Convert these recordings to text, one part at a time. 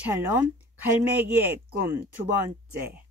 샬롬, 갈매기의 꿈 두 번째.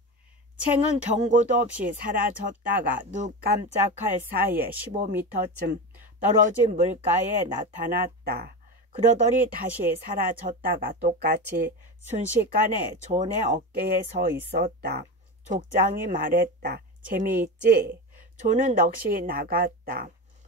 챙은 경고도 없이 사라졌다가 눈 깜짝할 사이에 15m쯤 떨어진 물가에 나타났다. 그러더니 다시 사라졌다가 똑같이 순식간에 존의 어깨에 서 있었다. 족장이 말했다. 재미있지? 존은 넋이 나갔다.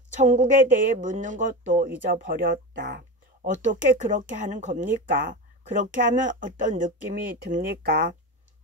천국에 대해 묻는 것도 잊어버렸다. 어떻게 그렇게 하는 겁니까? 그렇게 하면 어떤 느낌이 듭니까?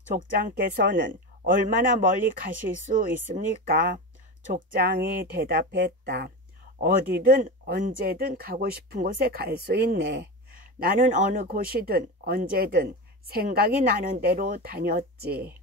족장께서는 얼마나 멀리 가실 수 있습니까? 족장이 대답했다. 어디든 언제든 가고 싶은 곳에 갈 수 있네. 나는 어느 곳이든 언제든 생각이 나는 대로 다녔지.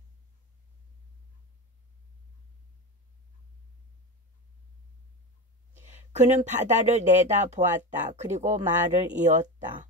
그는 바다를 내다보았다. 그리고 말을 이었다.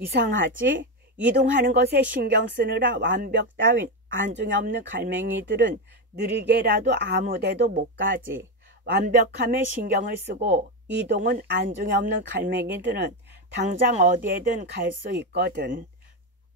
이상하지? 이동하는 것에 신경 쓰느라 완벽 따윈 안중에 없는 갈맹이들은 느리게라도 아무데도 못 가지. 완벽함에 신경을 쓰고 이동은 안중에 없는 갈맹이들은 당장 어디에든 갈 수 있거든.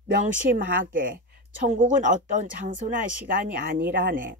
명심하게 천국은 어떤 장소나 시간이 아니라네.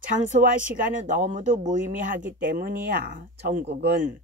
장소와 시간은 너무도 무의미하기 때문이야. 천국은.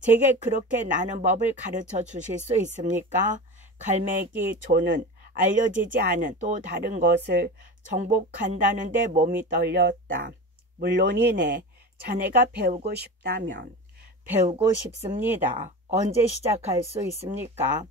제게 그렇게 나는 법을 가르쳐 주실 수 있습니까? 갈매기 존은 알려지지 않은 또 다른 것을 정복한다는데 몸이 떨렸다. 물론이네. 자네가 배우고 싶다면. 배우고 싶습니다. 언제 시작할 수 있습니까?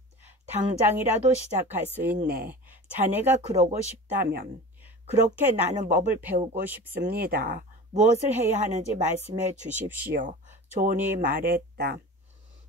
당장이라도 시작할 수 있네. 자네가 그러고 싶다면. 그렇게 나는 법을 배우고 싶습니다. 무엇을 해야 하는지 말씀해 주십시오. 존이 말했다.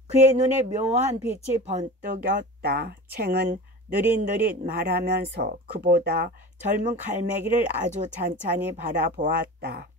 그의 눈에 묘한 빛이 번뜩였다. 챙은 느릿느릿 말하면서 그보다 젊은 갈매기를 아주 찬찬히 바라보았다.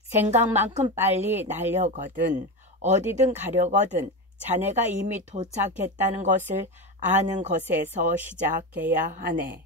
생각만큼 빨리 날려거든. 어디든 가려거든. 자네가 이미 도착했다는 것을 아는 것에서 시작해야 하네.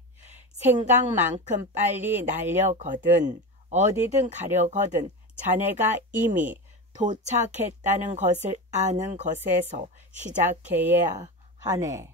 생각만큼 빨리 날려거든. 어디든 가려거든. 자네가 이미 도착했다는 것을 아는 것에서 시작해야 하네.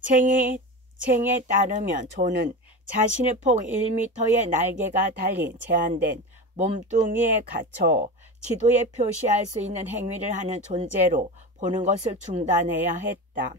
챙에 따르면 존은 자신의 폭 1m의 날개가 달린 제한된 몸뚱이에 갇혀 지도에 표시할 수 있는 행위를 하는 존재로 보는 것을 중단해야 했다.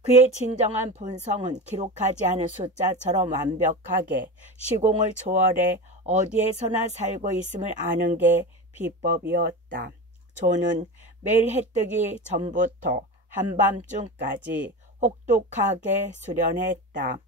그의 진정한 본성은 기록하지 않은 숫자처럼 완벽하게 시공을 초월해 어디에서나 살고 있음을 아는 게 비법이었다. 존은 매일 해뜨기 전부터 한밤중까지 혹독하게 수련했다.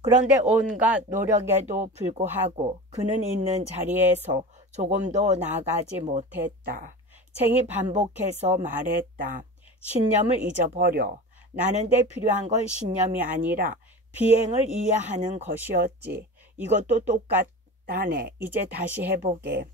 그런데 온갖 노력에도 불구하고 그는 있는 자리에서 조금도 나가지 못했다. 챙이 반복해서 말했다. 신념을 잊어버려. 나는데 필요한 건 신념이 아니라 비행을 이해하는 것이었지. 이것도 똑같다네. 이제 다시 해보게.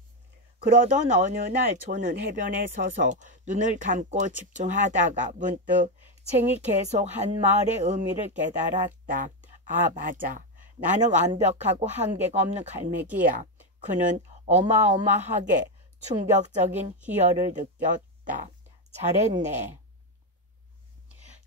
그러던 어느 날 존은 해변에 서서 눈을 감고 집중하다가 문득 챙이 계속 한 말의 의미를 깨달았다. 아, 맞아. 나는 완벽하고 한계가 없는 갈매기야. 그는 어마어마하게 충격적인 희열을 느꼈다. 잘했네.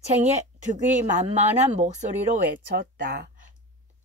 챙이 득이 만만한 목소리로 외쳤다.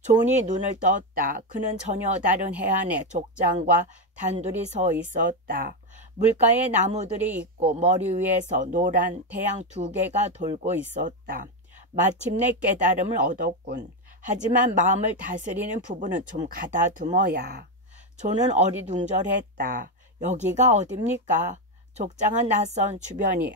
존이 눈을 떴다. 그는 전혀 다른 해안에 족장과 단둘이 서 있었다. 물가에 나무들이 있고 머리 위에서 노란 태양 2개가 돌고 있었다. 마침내 깨달음을 얻었군. 하지만 마음을 다스리는 부분은 좀 가다듬어야. 존은 어리둥절했다. 여기가 어딥니까? 족장은 낯선 주변이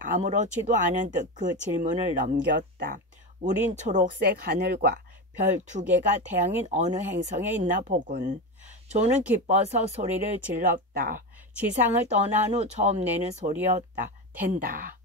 아무렇지도 않은 듯 그 질문을 넘겼다. 우린 초록색 하늘과 별 2개가 태양인 어느 행성에 있나 보군. 존은 기뻐서 소리를 질렀다. 지상을 떠난 후 처음 내는 소리였다. 된다.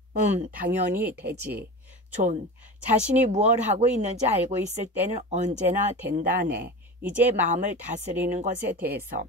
당연히 되지. 존, 자신이 무엇을 하고 있는지 알고 있을 때는 언제나 된다네. 이제 마음을 다스리는 것에 대해서.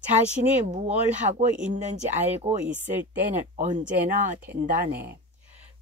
자신이 무엇을 하고 있는지 알고 있을 때는 언제나 된다네.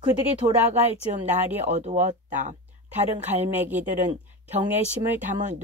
그들이 돌아갈 즈음 날이 어두웠다. 다른 갈매기들은 경외심을 담은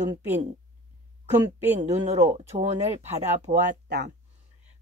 금빛 눈으로 존을 바라보았다.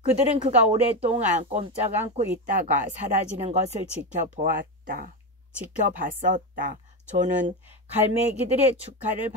그들은 그가 오랫동안 꼼짝 않고 있다가 사라지는 것을 지켜봤었다. 존은 갈매기들의 축하를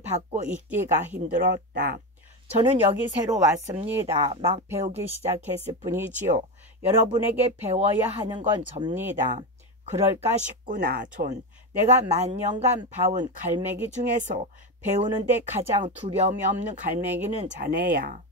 받고 있기가 힘들었다. 저는 여기 새로 왔습니다. 막 배우기 시작했을 뿐이지요. 여러분에게 배워야 하는 건 접니다. 그럴까 싶구나, 존. 내가 만년간 봐온 갈매기 중에서 배우는데 가장 두려움이 없는 갈매기는 자네야.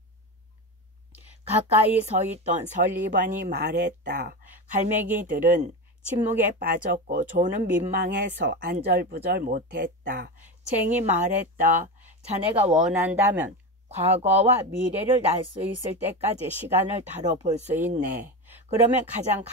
가까이 서 있던 설리반이 말했다. 갈매기들은 침묵에 빠졌고 존은 민망해서 안절부절 못했다. 쟁이 말했다. 자네가 원한다면 과거와 미래를 날 수 있을 때까지 시간을 다뤄볼 수 있네. 그럼 가장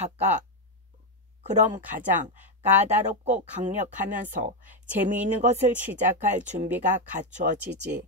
까다롭고 강력하면서 재미있는 것을 시작할 준비가 갖추어지지.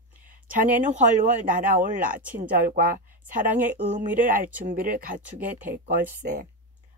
자네는 훨훨 날아올라 친절과 사랑의 의미를 알 준비를 갖추게 될 걸세.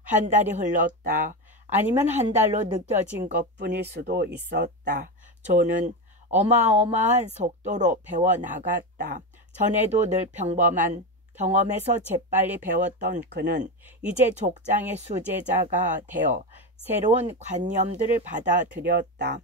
한 달이 흘렀다. 아니면 한 달로 느껴진 것뿐일 수도 있었다. 존은 어마어마한 속도로 배워나갔다. 전에도 늘 평범한 경험에서 재빨리 배웠던 그는 이제 족장의 수제자가 되어 새로운 관념들을 받아들였다.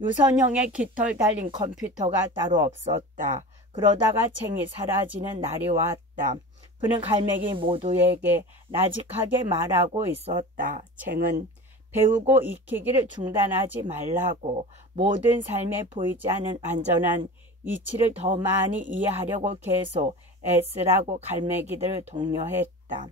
유선형의 깃털 달린 컴퓨터가 따로 없었다. 그러다가 쟁이 사라지는 날이 왔다. 그는 갈매기 모두에게 나직하게 말하고 있었다. 쟁은 배우고 익히기를 중단하지 말라고, 모든 삶에 보이지 않는 완전한 이치를 더 많이 이해하려고 계속 애쓰라고 갈매기들을 독려했다.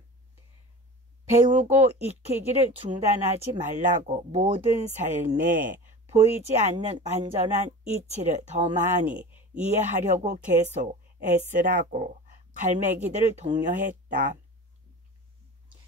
배우고 익히기를 중단하지 말라고, 모든 삶에 보이지 않는 완전한 이치를 더 많이 이해하려고 계속 애쓰라고 갈매기들을 독려했다.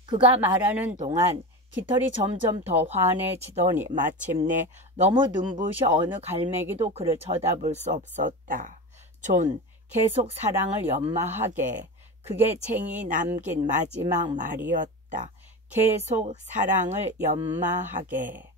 그가 말하는 동안 깃털이 점점 더 환해지더니 마침내 너무 눈부셔 어느 갈매기도 그를 쳐다볼 수 없었다. 존, 계속 사랑을 연마하게. 그게 쟁이 남긴 마지막 말이었다. 계속 사랑을 연마하게.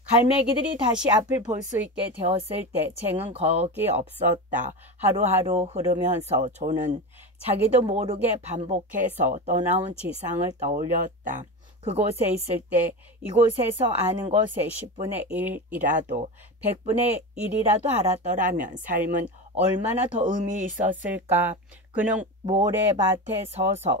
갈매기들이 다시 앞을 볼 수 있게 되었을 때 쟁은 거기 없었다. 하루하루 흐르면서 존은 자기도 모르게 반복해서 떠나온 지상을 떠올렸다. 그곳에 있을 때 이곳에서 아는 것의 10분의 1이라도 100분의 1이라도 알았더라면 삶은 얼마나 더 의미 있었을까. 그는 모래밭에 서서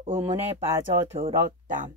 의문에 빠져들었다.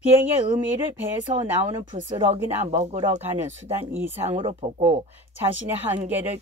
비행의 의미를 배에서 나오는 부스러기나 먹으러 가는 수단 이상으로 보고 자신의 한계를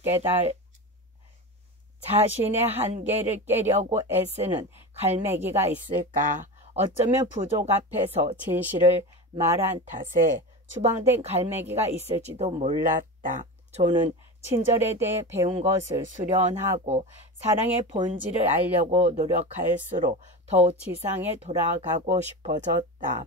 깨려고 애쓰는 갈매기가 있을까. 어쩌면 부족 앞에서 진실을 말한 탓에 추방된 갈매기가 있을지도 몰랐다. 존은 친절에 대해 배운 것을 수련하고 사랑의 본질을 알려고 노력할수록 더욱 지상에 돌아가고 싶어졌다.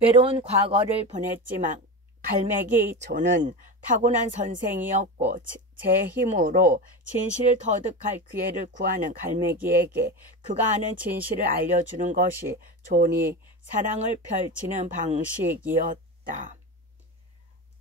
외로운 과거를 보냈지만 갈매기 존은 타고난 선생이었고 제 힘으로 진실을 터득할 기회를 구하는 갈매기에게 그가 아는 진실을 알려주는 것이 존이 사랑을 펼치는 방식이었다.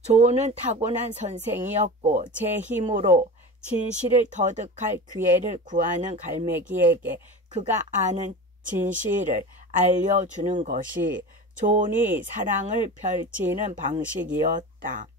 존은 타고난 선생이었고 제 힘으로 진실을 터득할 기회를 구하는 갈매기에게 그가 아는 진실을 알려주는 것이 존이 사랑을 펼치는 방식이었다.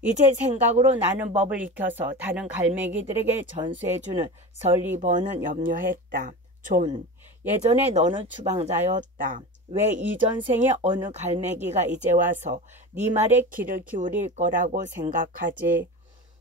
이제 생각으로 나는 법을 익혀서 다른 갈매기들에게 전수해주는 설리번은 염려했다. 존, 예전에 너는 추방자였다. 왜 이전 생에 어느 갈매기가 이제 와서 네 말에 귀를 기울일 거라고 생각하지?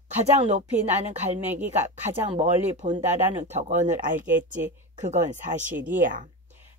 가장 높이 나는 갈매기가 가장 멀리 본다라는 격언을 알겠지. 그건 사실이야.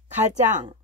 가장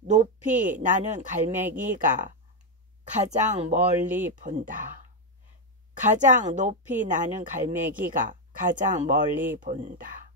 높이 나는 갈매기가 가장 멀리 본다. 가장 높이 나는 갈매기가 가장 멀리 본다.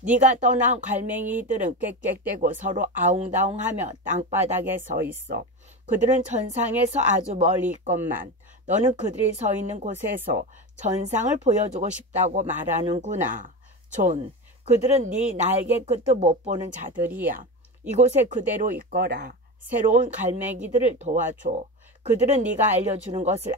네가 떠난 갈매기들은 꽥꽥대고 서로 아웅다웅하며 땅바닥에 서 있어. 그들은 전상에서 아주 멀리 있건만 너는 그들이 서 있는 곳에서 전상을 보여주고 싶다고 말하는구나. 존, 그들은 네 날개 끝도 못 보는 자들이야. 이곳에 그대로 있거라. 새로운 갈매기들을 도와줘. 그들은 네가 알려주는 것을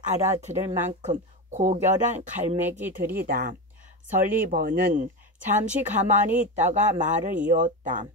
알아들을 만큼 고결한 갈매기들이다. 설리번은 잠시 가만히 있다가 말을 이었다.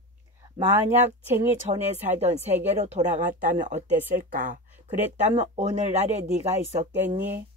만약 쟁이 전에 살던 세계로 돌아갔다면 어땠을까? 그랬다면 오늘날에 네가 있었겠니?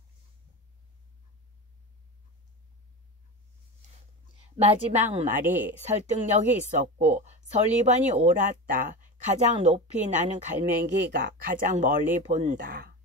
마지막 말이 설득력이 있었고 설리번이 옳았다. 가장 높이 나는 갈매기가 가장 멀리 본다.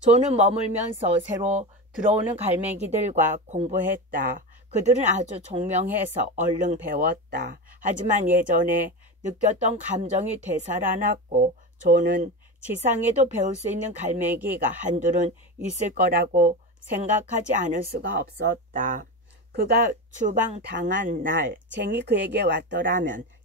존은 머물면서 새로 들어오는 갈매기들과 공부했다. 그들은 아주 총명해서 얼른 배웠다. 하지만 예전에 느꼈던 감정이 되살아났고 존은 지상에도 배울 수 있는 갈매기가 한둘은 있을 거라고 생각하지 않을 수가 없었다. 그가 추방당한 날 쟁이 그에게 왔더라면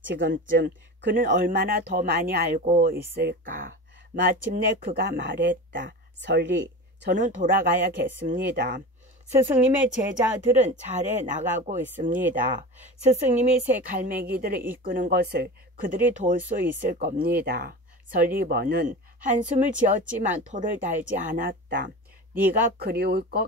지금쯤 그는 얼마나 더 많이 알고 있을까. 마침내 그가 말했다. 설리, 저는 돌아가야겠습니다. 스승님의 제자들은 잘해 나가고 있습니다. 스승님이 새 갈매기들을 이끄는 것을 그들이 도울 수 있을 겁니다. 설리번은 한숨을 지었지만 토를 달지 않았다. 네가 그리울 것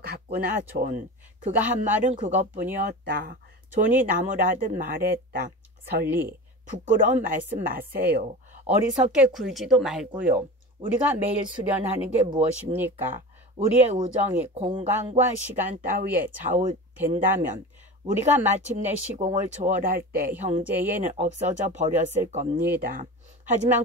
같구나, 존. 그가 한 말은 그것뿐이었다. 존이 나무라듯 말했다. 설리, 부끄러운 말씀 마세요. 어리석게 굴지도 말고요. 우리가 매일 수련하는 게 무엇입니까? 우리의 우정이 공간과 시간 따위에 좌우된다면 우리가 마침내 시공을 초월할 때 형제애는 없어져 버렸을 겁니다. 하지만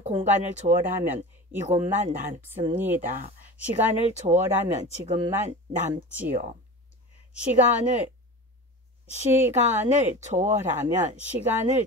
공간을 초월하면 이곳만 남습니다. 시간을 초월하면 지금만 남지요. 시간을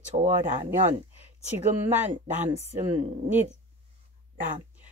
초월하면 지금만 남습니다.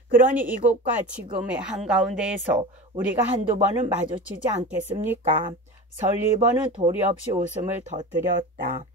그러니 이곳과 지금의 한가운데에서 우리가 한두 번은 마주치지 않겠습니까? 설리번은 도리 없이 웃음을 터뜨렸다.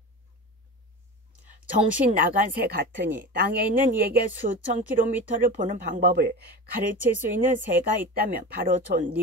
정신 나간 새 같으니 땅에 있는 이에게 수천 킬로미터를 보는 방법을 가르칠 수 있는 새가 있다면 바로 존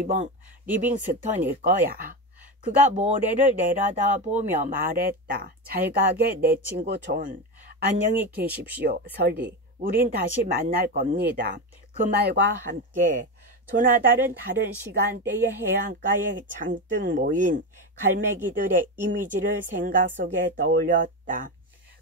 리빙스턴일 거야. 그가 모래를 내려다보며 말했다. 잘 가게 내 친구 존. 안녕히 계십시오, 설리. 우린 다시 만날 겁니다. 그 말과 함께 조나단은 다른 시간대의 해안가에 장뜩 모인 갈매기들의 이미지를 생각 속에 떠올렸다.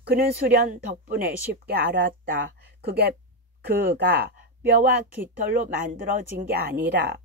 그는 수련 덕분에 쉽게 알았다. 그가 뼈와 깃털로 만들어진 게 아니라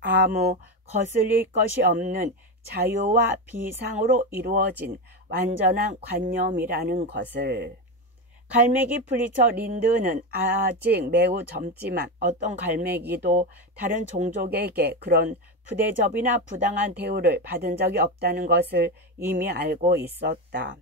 아무 거슬릴 것이 없는 자유와 비상으로 이루어진 완전한 관념이라는 것을. 갈매기 플리처 린드는 아직 매우 젊지만 어떤 갈매기도 다른 종족에게 그런 부대접이나 부당한 대우를 받은 적이 없다는 것을 이미 알고 있었다.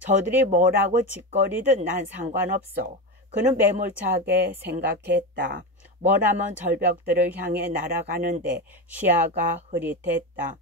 저들이 뭐라고 짓거리든 난 상관없어. 그는 매몰차게 생각했다. 머나먼 절벽들을 향해 날아가는데 시야가 흐릿했다.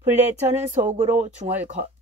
플래처는 속으로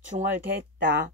중얼댔다.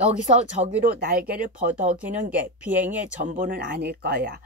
여기서 저기로 날개를 버덕이는 게 비행의 전부는 아닐 거야.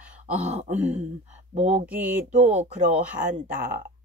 모기도 그러한다고.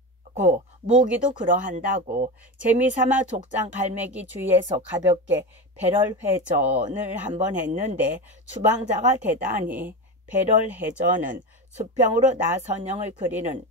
재미삼아 족장 갈매기 주위에서 가볍게 배럴 회전을 한번 했는데 추방자가 대단히. 배럴 회전은 수평으로 나선형을 그리는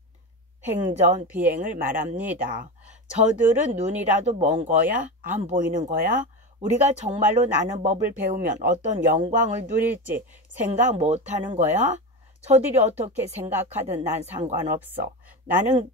횡전 비행을 말합니다. 저들은 눈이라도 먼 거야? 안 보이는 거야? 우리가 정말로 나는 법을 배우면 어떤 영광을 누릴지 생각 못하는 거야? 저들이 어떻게 생각하든 난 상관없어. 나는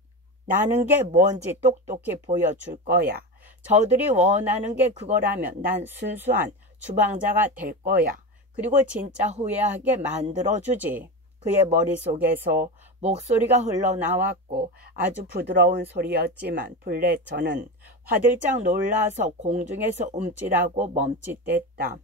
게 뭔지 똑똑히 보여줄 거야. 저들이 원하는 게 그거라면 난 순수한 주방자가 될 거야. 그리고 진짜 후회하게 만들어주지. 그의 머릿속에서 목소리가 흘러나왔고 아주 부드러운 소리였지만 플래처는 화들짝 놀라서 공중에서 움찔하고 멈칫댔다.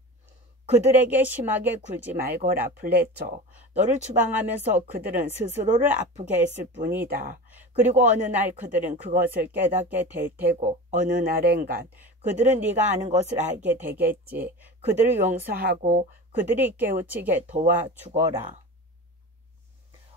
그들에게 심하게 굴지 말거라, 플래처. 너를 추방하면서 그들은 스스로를 아프게 했을 뿐이다. 그리고 어느 날 그들은 그것을 깨닫게 될 테고 어느 날엔간 그들은 네가 아는 것을 알게 되겠지. 그들을 용서하고 그들이 깨우치게 도와주거라.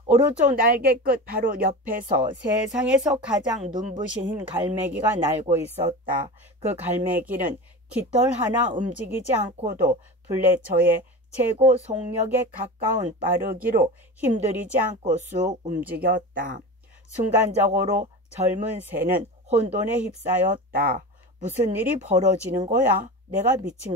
오른쪽 날개 끝 바로 옆에서 세상에서 가장 눈부신 흰 갈매기가 날고 있었다. 그 갈매기는 깃털 하나 움직이지 않고도 플래처의 최고 속력에 가까운 빠르기로 힘들이지 않고 쑥 움직였다. 순간적으로 젊은 새는 혼돈에 휩싸였다. 무슨 일이 벌어지는 거야? 내가 미친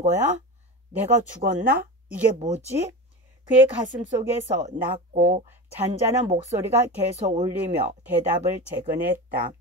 거야? 내가 죽었나? 이게 뭐지? 그의 가슴속에서 낮고 잔잔한 목소리가 계속 울리며 대답을 재건했다.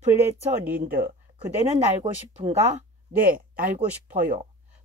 플래처 린드, 그대는 날고 싶은가? 네, 날고 싶어요.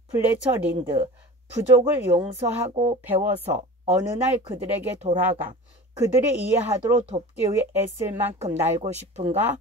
플래처 린드, 부족을 용서하고 배워서 어느 날 그들에게 돌아가 그들이 이해하도록 돕기 위해 애쓸 만큼 날고 싶은가?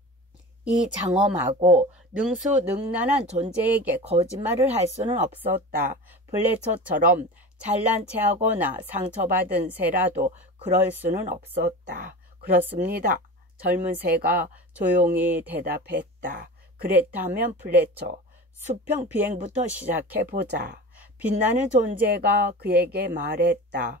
이 장엄하고 능수능란한 존재에게 거짓말을 할 수는 없었다. 플래처처럼 잘난 체하거나 상처받은 새라도 그럴 수는 없었다. 그렇습니다. 젊은 새가 조용히 대답했다. 그랬다면 플래처, 수평 비행부터 시작해보자. 빛나는 존재가 그에게 말했다.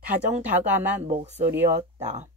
다정다감한 목소리였다.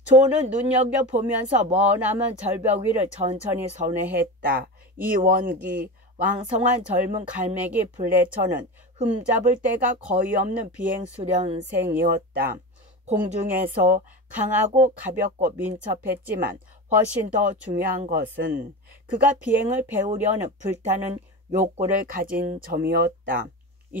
존은 눈여겨보면서 머나먼 절벽 위를 천천히 선회했다. 이 원기 왕성한 젊은 갈매기 플래처는 흠잡을 데가 거의 없는 비행수련생이었다. 공중에서 강하고 가볍고 민첩했지만 훨씬 더 중요한 것은 그가 비행을 배우려는 불타는 욕구를 가진 점이었다. 이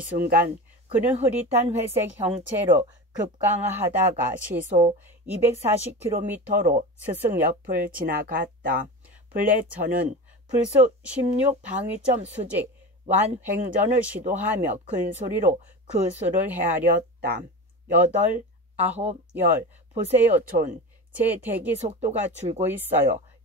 순간 그는 흐릿한 회색 형체로 급강하다가 시속 240km로 스승 옆을 지나갔다. 플래처는 불쑥 16 방위점 수직 완횡전을 시도하며 큰 소리로 그 수를 헤아렸다. 8, 9, 10. 보세요, 존. 제 대기 속도가 줄고 있어요.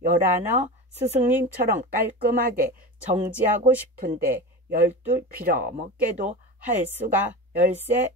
11. 스승님처럼 깔끔하게 정지하고 싶은데 12 빌어먹게도 할 수가 13,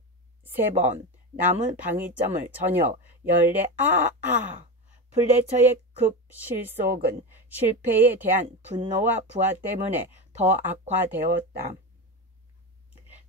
3번. 남은 방위점을 전혀 14. 플래처의 급실속은 실패에 대한 분노와 부하 때문에 더 악화되었다.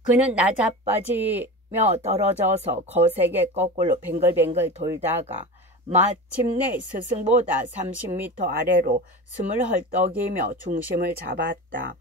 그는 나자빠지며 떨어져서 거세게 거꾸로 뱅글뱅글 돌다가 마침내 스승보다 30m 아래로 숨을 헐떡이며 중심을 잡았다.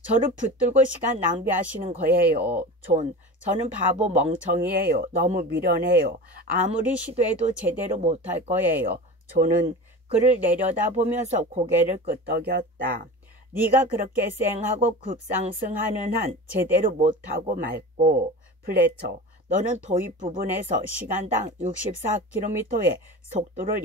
저를 붙들고 시간 낭비하시는 거예요. 존, 저는 바보 멍청이에요. 너무 미련해요. 아무리 시도해도 제대로 못할 거예요. 존은 그를 내려다보면서 고개를 끄덕였다. 네가 그렇게 쌩하고 급상승하는 한 제대로 못하고 말고. 플래처, 너는 도입 부분에서 시간당 64km의 속도를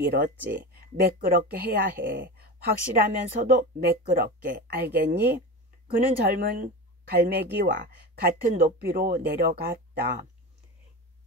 잃었지. 매끄럽게 해야 해. 확실하면서도 매끄럽게. 알겠니? 그는 젊은 갈매기와 같은 높이로 내려갔다.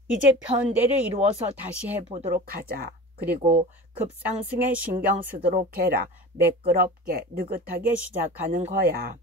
이제 편대를 이루어서 다시 해보도록 하자. 그리고 급상승에 신경 쓰도록 해라. 매끄럽게 느긋하게 시작하는 거야.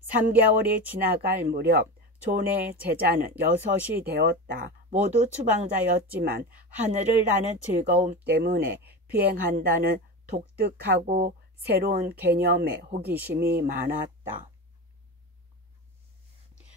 3개월이 지나갈 무렵 존의 제자는 6이 되었다. 모두 추방자였지만 하늘을 나는 즐거움 때문에 비행한다는 독특하고 새로운 개념에 호기심이 많았다.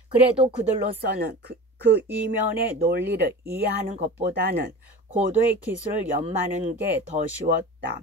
그래도 그들로서는 그 이면의 논리를 이해하는 것보다는 고도의 기술을 연마하는 게 더 쉬웠다.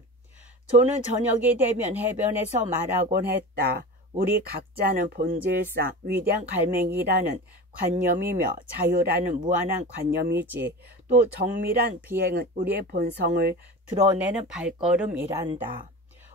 존은 저녁이 되면 해변에서 말하곤 했다. 우리 각자는 본질상 위대한 갈매기라는 관념이며 자유라는 무한한 관념이지. 또 정밀한 비행은 우리의 본성을 드러내는 발걸음이란다.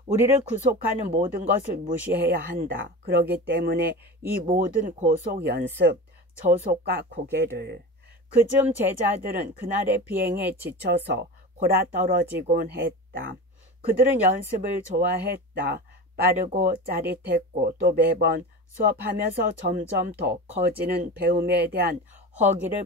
우리를 구속하는 모든 것을 무시해야 한다. 그렇기 때문에 이 모든 고속 연습, 저속과 고개를. 그쯤 제자들은 그날의 비행에 지쳐서 골아떨어지곤 했다. 그들은 연습을 좋아했다. 빠르고 짜릿했고 또 매번 수업하면서 점점 더 커지는 배움에 대한 허기를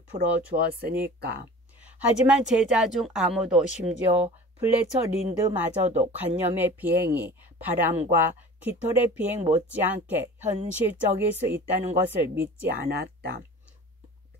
풀어주었으니까. 하지만 제자 중 아무도 심지어 플래처 린드마저도 관념의 비행이 바람과 깃털의 비행 못지않게 현실적일 수 있다는 것을 믿지 않았다.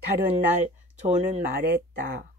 다른 날 존은 말했다.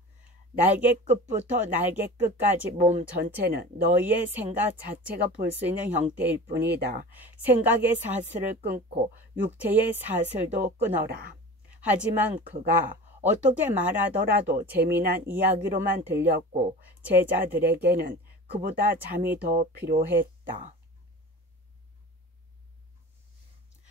날개 끝부터 날개 끝까지 몸 전체는 너희의 생각 자체가 볼 수 있는 형태일 뿐이다. 생각의 사슬을 끊고 육체의 사슬도 끊어라. 하지만 그가 어떻게 말하더라도 재미난 이야기로만 들렸고 제자들에게는 그보다 잠이 더 필요했다.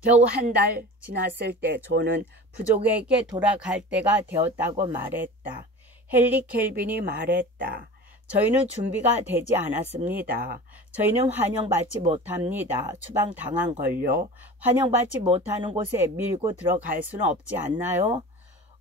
겨우 한 달 지났을 때 존은 부족에게 돌아갈 때가 되었다고 말했다. 헨리 켈빈이 말했다. 저희는 준비가 되지 않았습니다. 저희는 환영받지 못합니다. 추방당한 걸요. 환영받지 못하는 곳에 밀고 들어갈 수는 없지 않나요?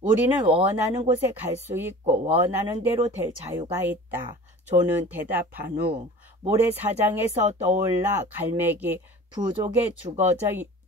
우리는 원하는 곳에 갈 수 있고 원하는 대로 될 자유가 있다. 존은 대답한 후 모래사장에서 떠올라 갈매기 부족의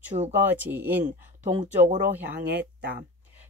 주거지인 동쪽으로 향했다.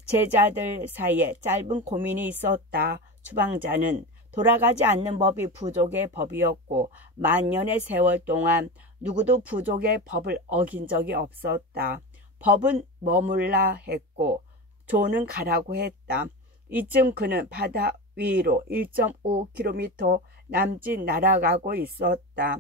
제자들 사이에 짧은 고민이 있었다. 추방자는 돌아가지 않는 법이 부족의 법이었고 만년의 세월 동안 누구도 부족의 법을 어긴 적이 없었다. 법은 머물라 했고 존은 가라고 했다. 이쯤 그는 바다 위로 1.5km 남짓 날아가고 있었다.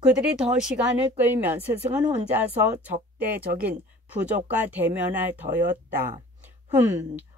그들이 더 시간을 끌면 스승은 혼자서 적대적인 부족과 대면할 터였다.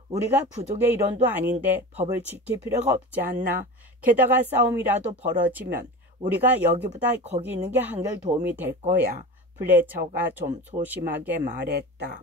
우리가 부족의 일원도 아닌데 법을 지킬 필요가 없지 않나. 게다가 싸움이라도 벌어지면 우리가 여기보다 거기 있는 게 한결 도움이 될 거야. 플래처가 좀 소심하게 말했다.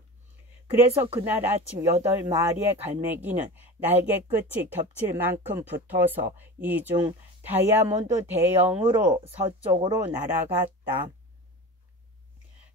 그래서 그날 아침 8마리의 갈매기는 날개 끝이 겹칠 만큼 붙어서 이중 다이아몬드 대형으로 서쪽으로 날아갔다.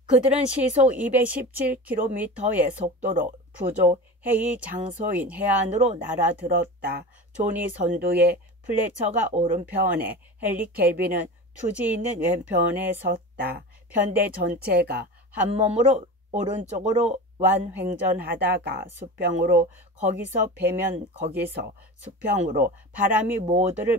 그들은 시속 217km의 속도로 부족 회의 장소인 해안으로 날아들었다. 존이 선두에 플래처가 오른편에 헨리 켈빈은 투지 있는 왼편에 섰다. 편대 전체가 한몸으로 오른쪽으로 완횡전하다가 수평으로 거기서 배면 거기서 수평으로 바람이 모두를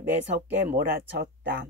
매섭게 몰아쳤다.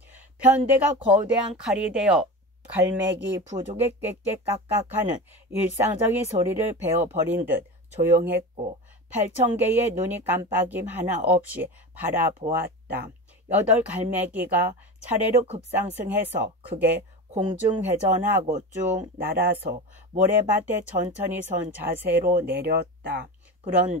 편대가 거대한 칼이 되어 갈매기 부족의 꽥꽥깍깍하는 일상적인 소리를 베어버린 듯 조용했고 8,000개의 눈이 깜빡임 하나 없이 바라보았다. 8갈매기가 차례로 급상승해서 크게 공중회전하고 쭉 날아서 모래밭에 천천히 선 자세로 내렸다. 그런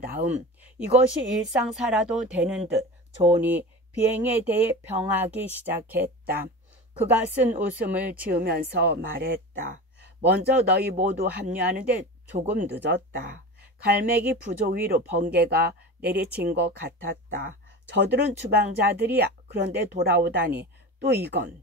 다음 이것이 일상사라도 되는 듯 존이 비행에 대해 평하기 시작했다. 그가 쓴 웃음을 지으면서 말했다. 먼저 너희 모두 합류하는데 조금 늦었다. 갈매기 부족 위로 번개가 내리친 것 같았다. 저들은 주방자들이야. 그런데 돌아오다니 또 이건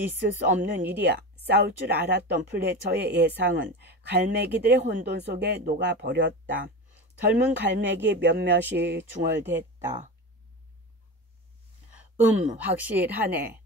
있을 수 없는 일이야. 싸울 줄 알았던 플래처의 예상은 갈매기들의 혼돈 속에 녹아버렸다. 젊은 갈매기 몇몇이 중얼댔다. 확실하네.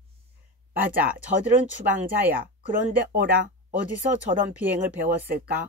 맞아, 저들은 추방자야. 그런데 오라, 어디서 저런 비행을 배웠을까?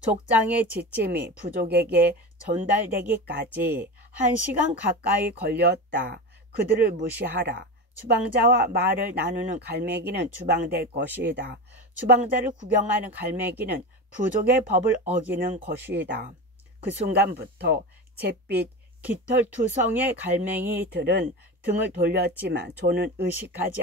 족장의 지침이 부족에게 전달되기까지 1시간 가까이 걸렸다. 그들을 무시하라. 추방자와 말을 나누는 갈매기는 추방될 것이다. 추방자를 구경하는 갈매기는 부족의 법을 어기는 것이다. 그 순간부터 잿빛 깃털투성이의 갈매기들은 등을 돌렸지만 존은 의식하지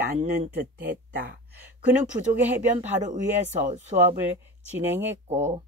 않는 듯했다. 그는 부족의 해변 바로 위에서 수업을 진행했고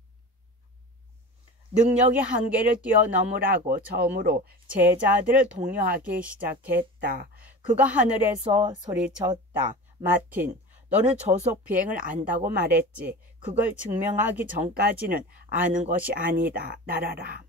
능력의 한계를 뛰어넘으라고 처음으로 제자들을 독려하기 시작했다. 그가 하늘에서 소리쳤다. 마틴, 너는 저속 비행을 안다고 말했지. 그걸 증명하기 전까지는 아는 것이 아니다. 날아라.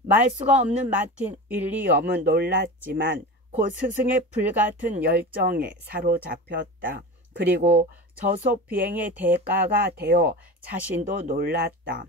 말 수가 없는 마틴 윌리엄은 놀랐지만 곧 스승의 불같은 열정에 사로잡혔다. 그리고 저속 비행의 대가가 되어 자신도 놀랐다.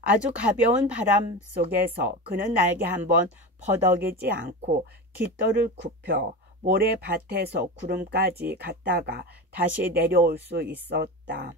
아주 가벼운 바람 속에서 그는 날개 한번 퍼덕이지 않고 깃털을 굽혀 모래밭에서 구름까지 갔다가 다시 내려올 수 있었다.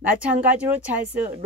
마찬가지로 찰스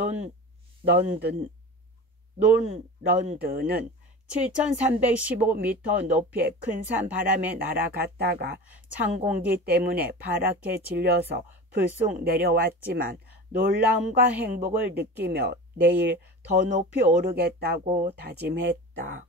론런드는 7,315m 높이의 큰 산 바람에 날아갔다가 찬 공기 때문에 바랗게 질려서 불쑥 내려왔지만 놀라움과 행복을 느끼며 내일 더 높이 오르겠다고 다짐했다.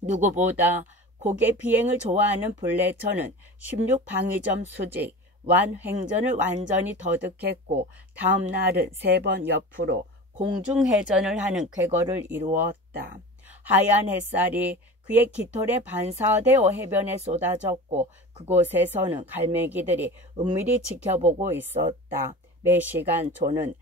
누구보다 고개 비행을 좋아하는 플래처는 16방위점 수직 완횡전을 완전히 터득했고 다음 날은 3번 옆으로 공중회전을 하는 쾌거를 이루었다. 하얀 햇살이 그의 깃털에 반사되어 해변에 쏟아졌고 그곳에서는 갈매기들이 은밀히 지켜보고 있었다. 매 시간 조는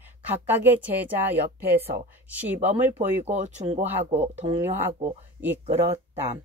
각각의 제자 옆에서 시범을 보이고 중고하고 독려하고 이끌었다.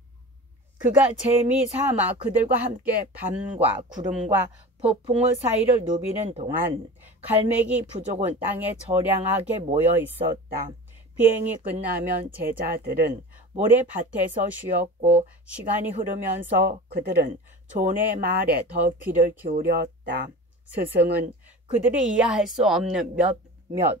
그가 재미삼아 그들과 함께 밤과 구름과 폭풍우 사이를 누비는 동안 갈매기 부족은 땅에 저량하게 모여 있었다. 비행이 끝나면 제자들은 모래밭에서 쉬었고 시간이 흐르면서 그들은 존의 말에 더 귀를 기울였다. 스승은 그들이 이해할 수 없는 몇몇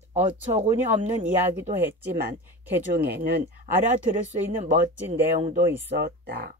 어처구니 없는 이야기도 했지만 그 중에는 알아들을 수 있는 멋진 내용도 있었다.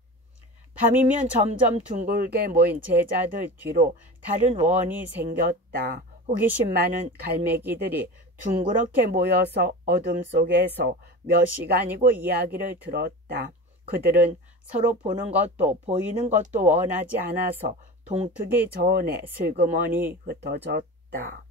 밤이면 점점 둥글게 모인 제자들 뒤로 다른 원이 생겼다. 호기심 많은 갈매기들이 둥그렇게 모여서 어둠 속에서 몇 시간이고 이야기를 들었다. 그들은 서로 보는 것도 보이는 것도 원하지 않아서 동트기 전에 슬그머니 흩어졌다.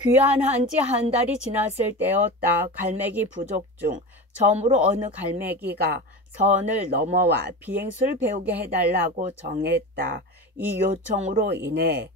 귀환한 지 한 달이 지났을 때였다. 갈매기 부족 중 처음으로 어느 갈매기가 선을 넘어와 비행수를 배우게 해달라고 정했다. 이 요청으로 인해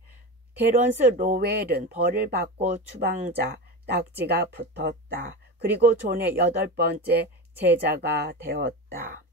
테런스 로웰은 벌을 받고 추방자 딱지가 붙었다. 그리고 존의 8번째 제자가 되었다.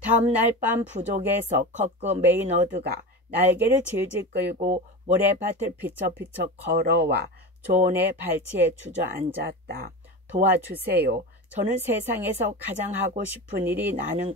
다음 날 밤 부족에서 커크 메이너드가 날개를 질질 끌고 모래밭을 피척피척 걸어와 존의 발치에 주저앉았다. 도와주세요. 저는 세상에서 가장 하고 싶은 일이 나는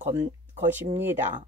것입니다.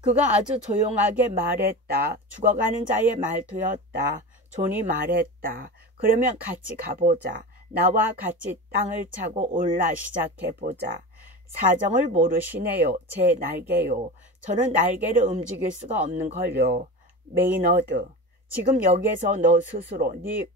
그가 아주 조용하게 말했다. 죽어가는 자의 말투였다. 존이 말했다. 그러면 같이 가보자. 나와 같이 땅을 차고 올라 시작해보자. 사정을 모르시네요. 제 날개요. 저는 날개를 움직일 수가 없는걸요. 메이너드, 지금 여기에서 너 스스로 네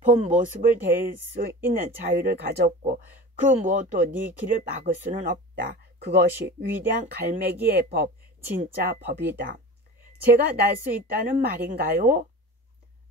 본 모습을 댈 수 있는 자유를 가졌고 그 무엇도 네 길을 막을 수는 없다. 그것이 위대한 갈매기의 법, 진짜 법이다. 제가 날 수 있다는 말인가요?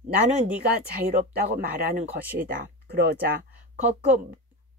나는 네가 자유롭다고 말하는 것이다. 그러자 커크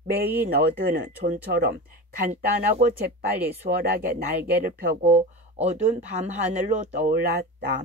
메이너드는 존처럼 간단하고 재빨리 수월하게 날개를 펴고 어두운 밤하늘로 떠올랐다.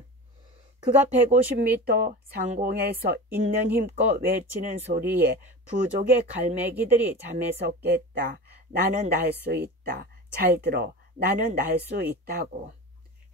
그가 150m 상공에서 있는 힘껏 외치는 소리에 부족의 갈매기들이 잠에서 깼다. 나는 날 수 있다. 잘 들어. 나는 날 수 있다고.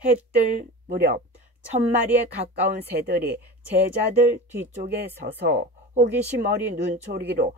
해 뜰 무렵 1000마리에 가까운 새들이 제자들 뒤쪽에 서서 호기심 어린 눈초리로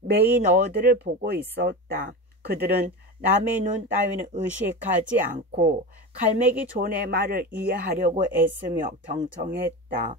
메이너드를 보고 있었다. 그들은 남의 눈 따위는 의식하지 않고 갈매기 존의 말을 이해하려고 애쓰며 경청했다.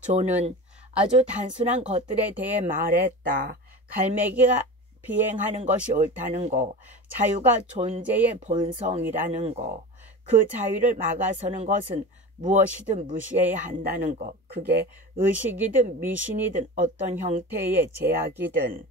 존은 아주 단순한 것들에 대해 말했다. 갈매기가 비행하는 것이 옳다는 거, 자유가 존재의 본성이라는 거, 그 자유를 막아서는 것은 무엇이든 무시해야 한다는 것, 그게 의식이든 미신이든 어떤 형태의 제약이든.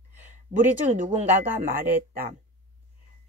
무리 중 누군가가 말했다.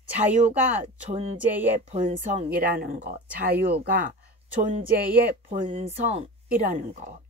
자유가 존재의 본성이라는 것, 자유가 존재의 본성이라는 것.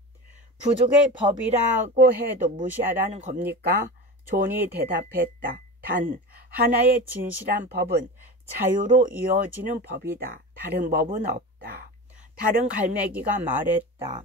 부족의 법이라고 해도 무시하라는 겁니까? 존이 대답했다. 단 하나의 진실한 법은 자유로 이어지는 법이다. 다른 법은 없다. 다른 갈매기가 말했다.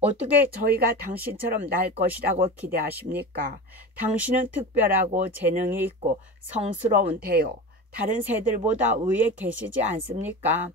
어떻게 저희가 당신처럼 날 것이라고 기대하십니까? 당신은 특별하고 재능이 있고 성스러운 태요. 다른 새들보다 위에 계시지 않습니까?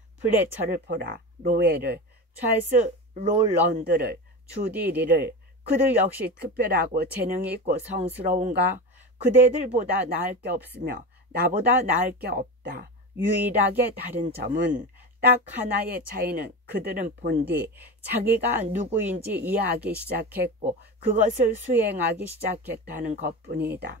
플래처를 보라. 로웰을, 찰스 롤런드를, 주디 리를. 그들 역시 특별하고 재능이 있고 성스러운가? 그대들보다 나을 게 없으며 나보다 나을 게 없다. 유일하게 다른 점은 딱 하나의 차이는 그들은 본디 자기가 누구인지 이해하기 시작했고 그것을 수행하기 시작했다는 것뿐이다.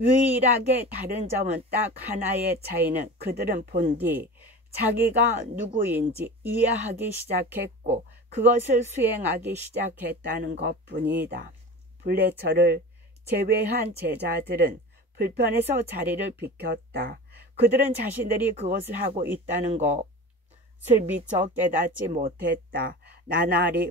유일하게 다른 점은 딱 하나의 차이는 그들은 본디 자기가 누구인지 이해하기 시작했고 그것을 수행하기 시작했다는 것뿐이다. 블레처를 제외한 제자들은 불편해서 자리를 비켰다. 그들은 자신들이 그것을 하고 있다는 것을 미처 깨닫지 못했다. 나날이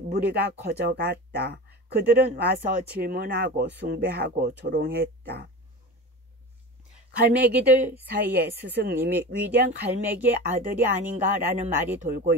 무리가 커져갔다. 그들은 와서 질문하고 숭배하고 조롱했다. 갈매기들 사이에 스승님이 위대한 갈매기의 아들이 아닌가라는 말이 돌고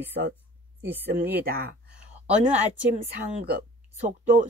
있습니다. 어느 아침 상급 속도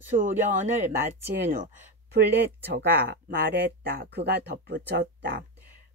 수련을 마친 후 플래처가 말했다. 그가 덧붙였다.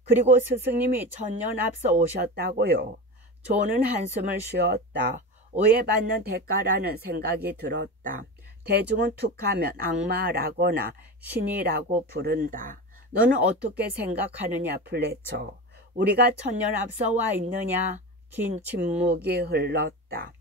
그리고 스승님이 천년 앞서 오셨다고요. 존은 한숨을 쉬었다. 오해받는 대가라는 생각이 들었다. 대중은 툭하면 악마라거나 신이라고 부른다. 너는 어떻게 생각하느냐 플래처. 우리가 천년 앞서 와 있느냐. 긴 침묵이 흘렀다.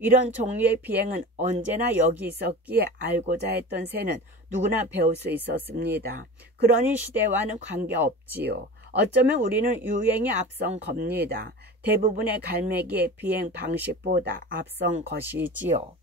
이런 종류의 비행은 언제나 여기 있었기에 알고자 했던 새는 누구나 배울 수 있었습니다. 그러니 시대와는 관계없지요. 어쩌면 우리는 유행에 앞선 겁니다. 대부분의 갈매기의 비행 방식보다 앞선 것이지요.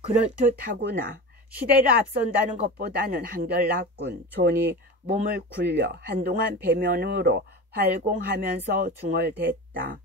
그럴듯하구나. 시대를 앞선다는 것보다는 한결 낫군. 존이 몸을 굴려 한동안 배면으로 활공하면서 중얼댔다.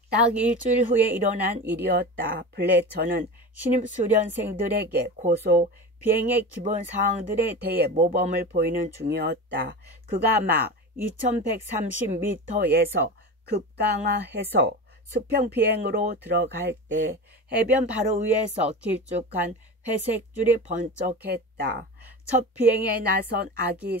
딱 일주일 후에 일어난 일이었다. 플래처는 신입 수련생들에게 고속 비행의 기본 사항들에 대해 모범을 보이는 중이었다. 그가 막 2130m에서 급강하해서 수평 비행으로 들어갈 때 해변 바로 위에서 길쭉한 회색 줄이 번쩍했다. 첫 비행에 나선 아기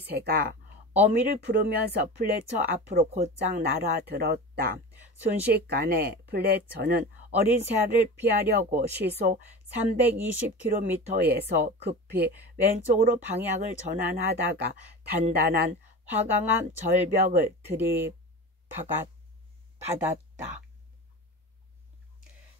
새가 어미를 부르면서 플래처 앞으로 곧장 날아들었다. 순식간에 플래처는 어린 새알을 피하려고 시속 320km에서 급히 왼쪽으로 방향을 전환하다가 단단한 화강암 절벽을 들이받았다.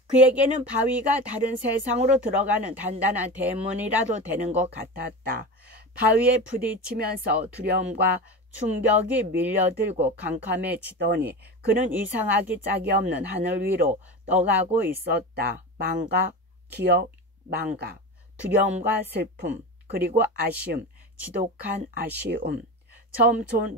그에게는 바위가 다른 세상으로 들어가는 단단한 대문이라도 되는 것 같았다. 바위에 부딪히면서 두려움과 충격이 밀려들고 캄캄해지더니 그는 이상하기 짝이 없는 하늘 위로 떠가고 있었다. 망각, 기억, 망각, 두려움과 슬픔, 그리고 아쉬움, 지독한 아쉬움. 처음 존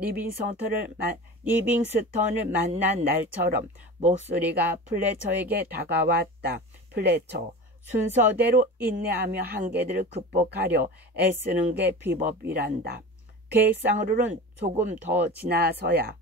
리빙스턴을 만난 날처럼 목소리가 플래처에게 다가왔다. 플래처, 순서대로 인내하며 한계들을 극복하려 애쓰는 게 비법이란다. 계획상으로는 조금 더 지나서야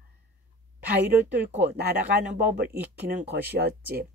바위를 뚫고 날아가는 법을 익히는 것이었지.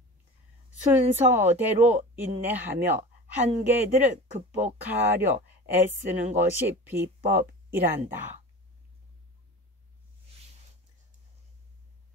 순서대로 인내하며 한계들을 극복하려 애쓰는 것이 비법이란다.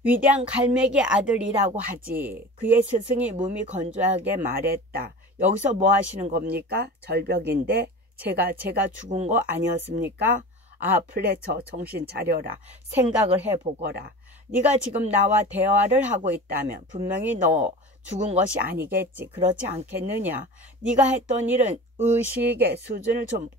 위대한 갈매기 아들이라고 하지. 그의 스승이 몸이 건조하게 말했다. 여기서 뭐 하시는 겁니까? 절벽인데 제가 죽은 거 아니었습니까? 아, 플래처, 정신 차려라. 생각을 해보거라. 네가 지금 나와 대화를 하고 있다면 분명히 너 죽은 것이 아니겠지. 그렇지 않겠느냐? 네가 했던 일은 의식의 수준을 좀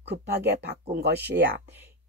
급하게 바꾼 것이야.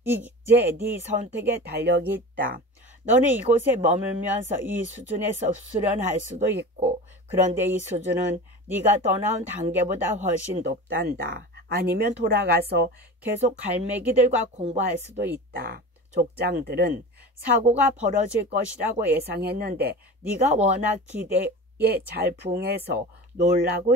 이제 네 선택에 달력이 있다. 너는 이곳에 머물면서 이 수준에서 수련할 수도 있고, 그런데 이 수준은 네가 떠나온 단계보다 훨씬 높단다. 아니면 돌아가서 계속 갈매기들과 공부할 수도 있다. 족장들은 사고가 벌어질 것이라고 예상했는데 네가 워낙 기대에 잘 부응해서 놀라고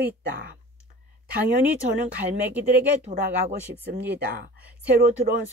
있다. 당연히 저는 갈매기들에게 돌아가고 싶습니다. 새로 들어온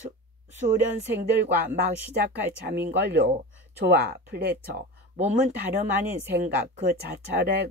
수련생들과 막 시작할 참인걸요. 좋아, 플래처. 몸은 다름 아닌 생각 그 자체래.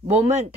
몸은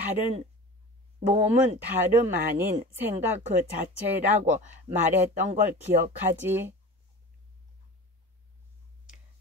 다름 아닌 생각 그 자체라고 말했던 걸 기억하지?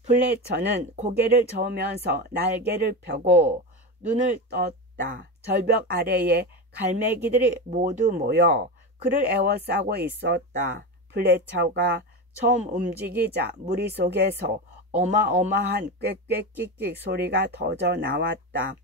플래처는 고개를 저으면서 날개를 펴고 눈을 떴다. 절벽 아래에 갈매기들이 모두 모여 그를 에워싸고 있었다. 플래처가 처음 움직이자 무리 속에서 어마어마한 꽥꽥끽끽 소리가 터져 나왔다.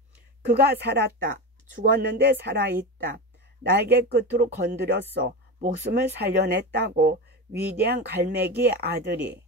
그가 살았다. 죽었는데 살아있다. 날개 끝으로 건드렸어. 목숨을 살려냈다고. 위대한 갈매기의 아들이.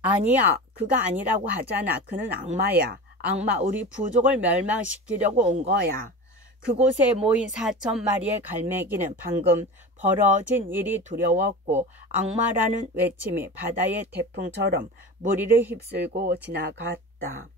아니야. 그가 아니라고 하잖아. 그는 악마야. 악마. 우리 부족을 멸망시키려고 온 거야. 그곳에 모인 4,000마리의 갈매기는 방금 벌어진 일이 두려웠고 악마라는 외침이 바다의 태풍처럼 무리를 휩쓸고 지나갔다.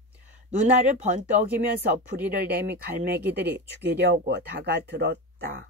눈알을 번떡이면서 부리를 내미 갈매기들이 죽이려고 다가들었다. 물었다.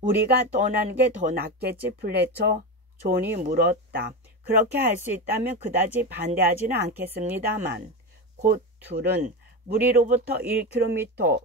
우리가 떠나는 게 더 낫겠지, 플래처? 존이 물었다. 그렇게 할 수 있다면 그다지 반대하지는 않겠습니다만. 곧 둘은 무리로부터 1km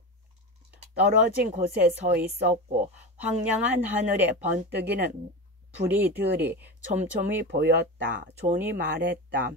떨어진 곳에 서 있었고 황량한 하늘에 번뜩이는 불이들이 촘촘히 보였다. 존이 말했다.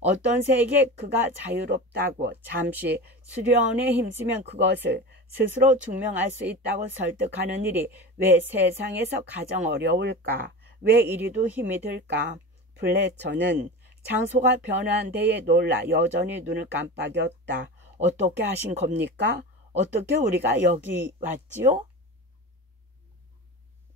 어떤 새에게 그가 자유롭다고 잠시 수련에 힘쓰면 그것을 스스로 증명할 수 있다고 설득하는 일이 왜 세상에서 가장 어려울까? 왜 이리도 힘이 들까? 플래처는 장소가 변한 데에 놀라 여전히 눈을 깜빡였다. 어떻게 하신 겁니까? 어떻게 우리가 여기 왔지요?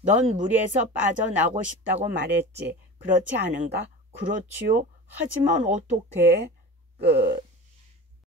넌 무리에서 빠져나오고 싶다고 말했지. 그렇지 않은가? 그렇지요. 하지만 어떻게?